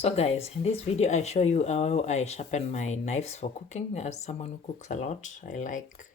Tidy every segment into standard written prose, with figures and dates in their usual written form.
So guys, in this video I show you how I sharpen my knives for cooking. As someone who cooks a lot, I like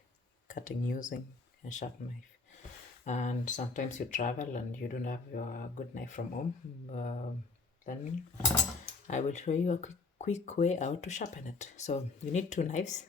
cutting using a sharp knife. And sometimes you travel and you don't have your good knife from home. Then I will show you a quick way how to sharpen it. So you need two knives.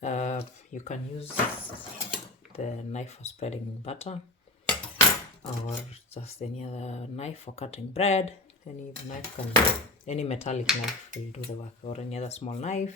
You can use the knife for spreading butter, or just any other knife for cutting bread. Any metallic knife will do the work, or any other small knife.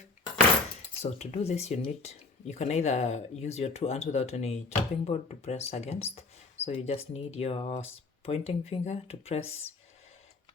So to do this, you can either use your two hands without any chopping board to press against. So you just need your pointing finger to press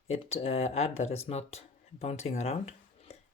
it hard, that is not bouncing around.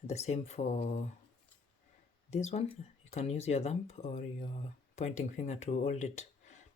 The same for this one. You can use your thumb or your pointing finger to hold it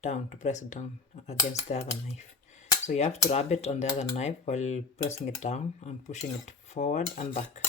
down, to press it down against the other knife. So you have to rub it on the other knife while pressing it down and pushing it forward and back,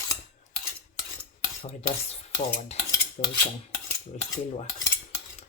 or just forward the whole time. It will still work.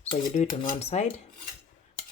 So you do it on one side,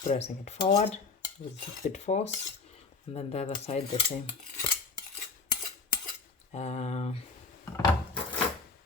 pressing it forward with a bit force, and then the other side the same.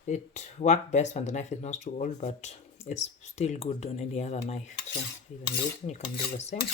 It works best when the knife is not too old, but it's still good on any other knife. So even this one you can do the same.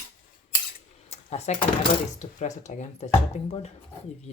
A second method is to press it against the chopping board. If you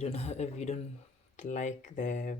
don't like the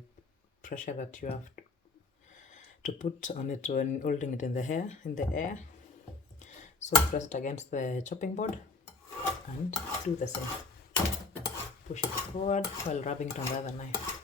pressure that you have to put on it when holding it in the air, so press it against the chopping board and do the same. Push it forward while rubbing it on the other knife.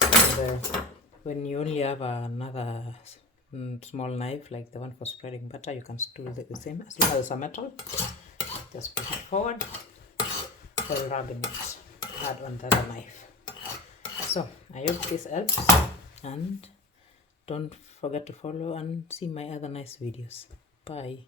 And when you only have another small knife like the one for spreading butter, you can do the same. As long as it's a metal, just push it forward while rubbing it hard on the other knife. So I hope this helps, and don't forget to follow and see my other nice videos. Bye.